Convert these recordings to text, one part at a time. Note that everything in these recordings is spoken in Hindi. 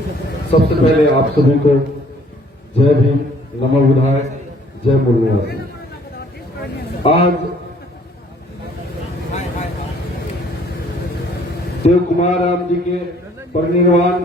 सबसे पहले आप सभी को जय भीम, नमो बुद्धाय, जय मुर्मूवासी। आज देव कुमार राम जी के परिनिर्वाण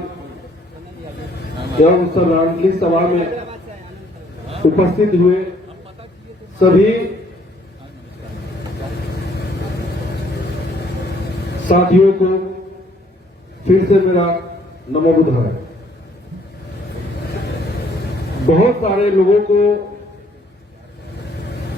एवं श्रद्धांजलि सभा में उपस्थित हुए सभी साथियों को फिर से मेरा नमो बुद्धाय। बहुत सारे लोगों को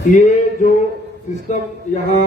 ये जो सिस्टम यहाँ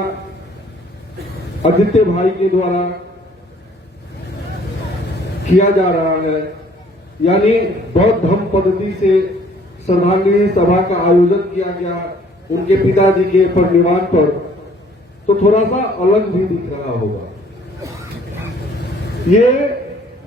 आदित्य भाई के द्वारा किया जा रहा है, यानी बौद्ध धर्म पद्धति से श्रद्धांजलि सभा का आयोजन किया गया उनके पिताजी के परिनिर्वाण पर, तो थोड़ा सा अलग भी दिख रहा होगा। ये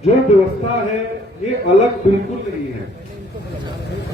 जो व्यवस्था है ये अलग बिल्कुल नहीं है।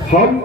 हम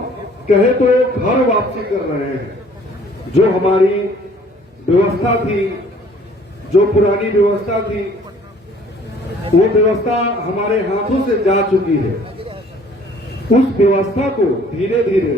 कहे तो घर वापसी कर रहे हैं। जो हमारी व्यवस्था थी, जो पुरानी व्यवस्था थी, वो व्यवस्था हमारे हाथों से जा चुकी है। उस व्यवस्था को धीरे धीरे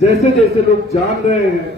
जैसे जैसे लोग जान रहे हैं,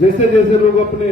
जैसे जैसे लोग अपने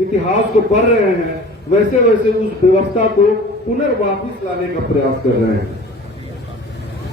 इतिहास को पढ़ रहे हैं, वैसे वैसे उस व्यवस्था को पुनर्वापिस लाने का प्रयास कर रहे हैं।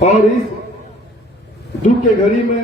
और इस दुख के घड़ी में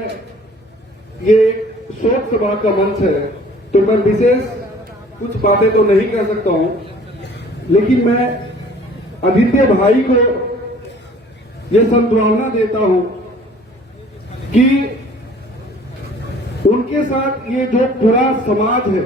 ये एक शोक सभा का मंच है, तो मैं विशेष कुछ बातें तो नहीं कह सकता हूं, लेकिन मैं आदित्य भाई को ये संभावना देता हूं कि उनके साथ ये जो पूरा समाज है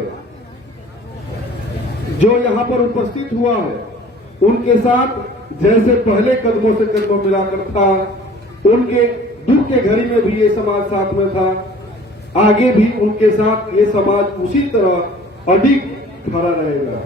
जो यहां पर उपस्थित हुआ है, उनके साथ जैसे पहले कदमों से कदम मिलाकर था, उनके दुख के घड़ी में भी ये समाज साथ में था, आगे भी उनके साथ ये समाज उसी तरह अधिक खड़ा रहेगा।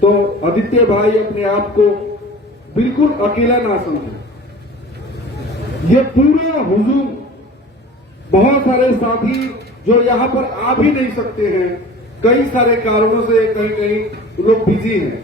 तो आदित्य भाई अपने आप को बिल्कुल अकेला ना समझे। ये पूरा हुजूम, बहुत सारे साथी जो यहाँ पर आ भी नहीं सकते हैं, कई सारे कारणों से कहीं कहीं लोग बिजी हैं।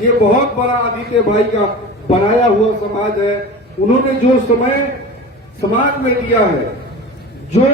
ये बहुत बड़ा आदित्य भाई का बनाया हुआ समाज है। उन्होंने जो समय समाज में किया है, जो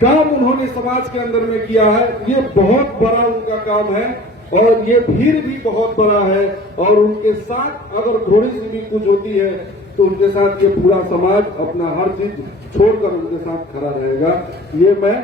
काम उन्होंने समाज के अंदर में किया है, ये बहुत बड़ा उनका काम है और ये भीड़ भी बहुत बड़ा है। और उनके साथ अगर थोड़ी सी भी कुछ होती है तो उनके साथ ये पूरा समाज अपना हर चीज छोड़कर उनके साथ खड़ा रहेगा। ये मैं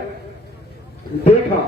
देखा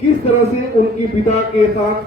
किस तरह से उनकी पिता के साथ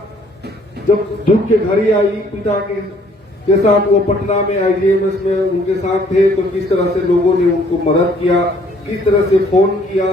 जब दुख के घड़ी आई, पिता के साथ वो पटना में आईजीएमएस में उनके साथ थे, तो किस तरह से लोगों ने उनको मदद किया, किस तरह से फोन किया,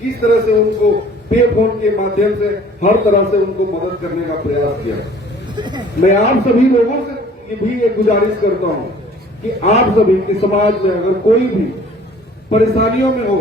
किस तरह से उनको पे फोन के माध्यम से हर तरह से उनको मदद करने का प्रयास किया। मैं आप सभी लोगों से भी एक गुजारिश करता हूं कि आप सभी के समाज में अगर कोई भी परेशानियों में हो,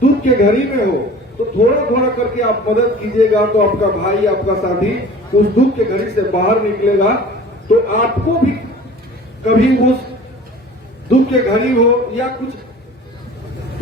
दुख के घड़ी में हो, तो थोड़ा थोड़ा करके आप मदद कीजिएगा, तो आपका भाई, आपका साथी उस दुख के घड़ी से बाहर निकलेगा। तो आपको भी कभी उस दुख के घड़ी हो या कुछ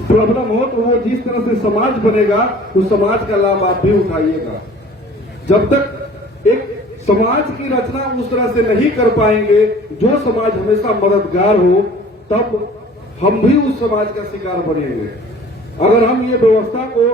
प्रॉब्लम हो, तो वो जिस तरह से समाज बनेगा, उस समाज का लाभ आप भी उठाइएगा। जब तक एक समाज की रचना उस तरह से नहीं कर पाएंगे जो समाज हमेशा मददगार हो, तब हम भी उस समाज का शिकार बनेंगे। अगर हम ये व्यवस्था को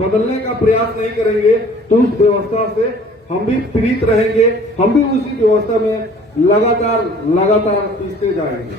बदलने का प्रयास नहीं करेंगे तो उस व्यवस्था से हम भी पीड़ित रहेंगे, हम भी उसी व्यवस्था में लगातार पीसते जाएंगे।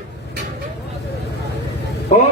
और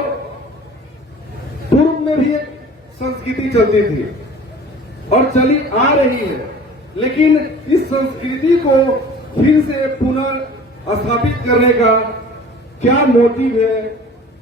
पूर्व में भी एक संस्कृति चलती थी और चली आ रही है, लेकिन इस संस्कृति को फिर से पुनर्स्थापित करने का क्या मोटिव है,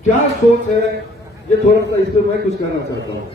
क्या सोच है, ये थोड़ा सा इस पर मैं कुछ कहना चाहता हूं।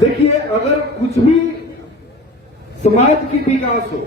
देखिए, अगर कुछ भी समाज की विकास हो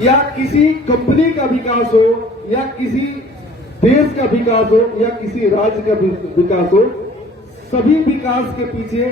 या किसी कंपनी का विकास हो या किसी देश का विकास हो या किसी राज्य का विकास हो, सभी विकास के पीछे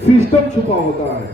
सिस्टम छुपा होता है।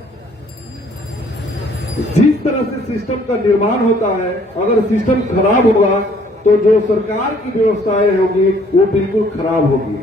जिस तरह से सिस्टम का निर्माण होता है, अगर सिस्टम खराब होगा तो जो सरकार की व्यवस्थाएं होगी वो बिल्कुल खराब होगी।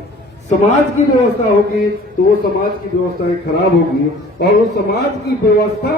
समाज की व्यवस्था होगी तो वो समाज की व्यवस्थाएं खराब होगी। और वो समाज की व्यवस्था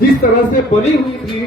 जिस तरह से बनी हुई थी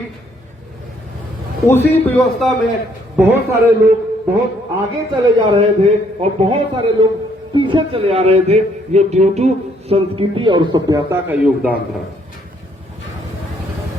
उसी व्यवस्था में बहुत सारे लोग बहुत आगे चले जा रहे थे और बहुत सारे लोग पीछे चले आ रहे थे। ये ड्यू टू संस्कृति और सभ्यता का योगदान था।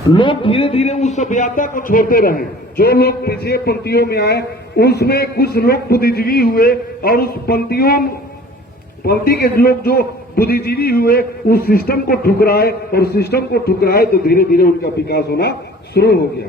लोग धीरे धीरे उस सभ्यता को छोड़ते रहे। जो लोग पीछे पंक्तियों में आए उसमें कुछ लोग बुद्धिजीवी हुए और उस पंक्ति के लोग जो बुद्धिजीवी हुए उस सिस्टम को ठुकराए और सिस्टम को ठुकराए तो धीरे धीरे उनका विकास होना शुरू हो गया।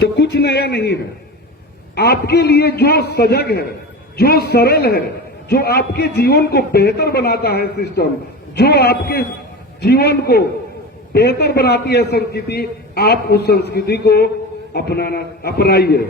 तो कुछ नया नहीं है। आपके लिए जो सजग है, जो सरल है, जो आपके जीवन को बेहतर बनाता है सिस्टम, जो आपके जीवन को बेहतर बनाती है संस्कृति, आप उस संस्कृति को अपनाइए।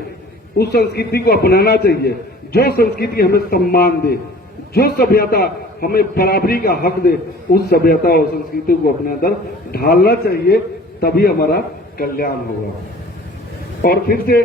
उस संस्कृति को अपनाना चाहिए जो संस्कृति हमें सम्मान दे, जो सभ्यता हमें बराबरी का हक दे, उस सभ्यता और संस्कृति को अपने अंदर ढालना चाहिए, तभी हमारा कल्याण होगा। और फिर से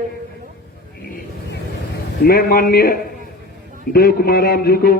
मैं माननीय देव कुमार राम जी को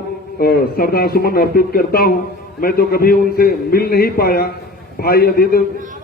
श्रद्धा सुमन अर्पित करता हूं। मैं तो कभी उनसे मिल नहीं पाया। भाई अदित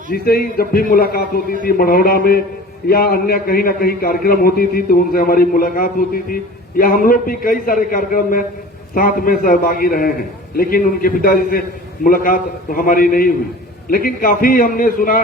जी से ही जब भी मुलाकात होती थी मढ़ौरा में या अन्य कहीं ना कहीं कार्यक्रम होती थी तो उनसे हमारी मुलाकात होती थी, या हम लोग भी कई सारे कार्यक्रम में साथ में सहभागी रहे हैं, लेकिन उनके पिताजी से मुलाकात तो हमारी नहीं हुई। लेकिन काफी हमने सुना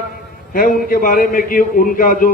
है उनके बारे में कि उनका जो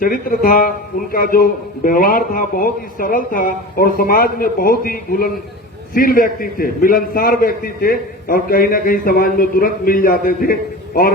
चरित्र था, उनका जो व्यवहार था बहुत ही सरल था और समाज में बहुत ही घुलनशील व्यक्ति थे, मिलनसार व्यक्ति थे और कहीं ना कहीं समाज में तुरंत मिल जाते थे और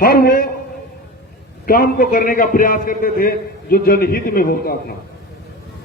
हर वो काम को करने का प्रयास करते थे जो जनहित में होता था।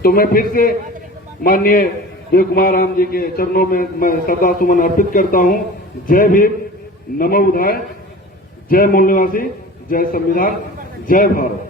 तो मैं फिर से माननीय देव कुमार राम जी के चरणों में मैं श्रद्धा सुमन अर्पित करता हूं। जय भीम, नमो बुद्धाय, जय मूल निवासी, जय संविधान, जय भारत।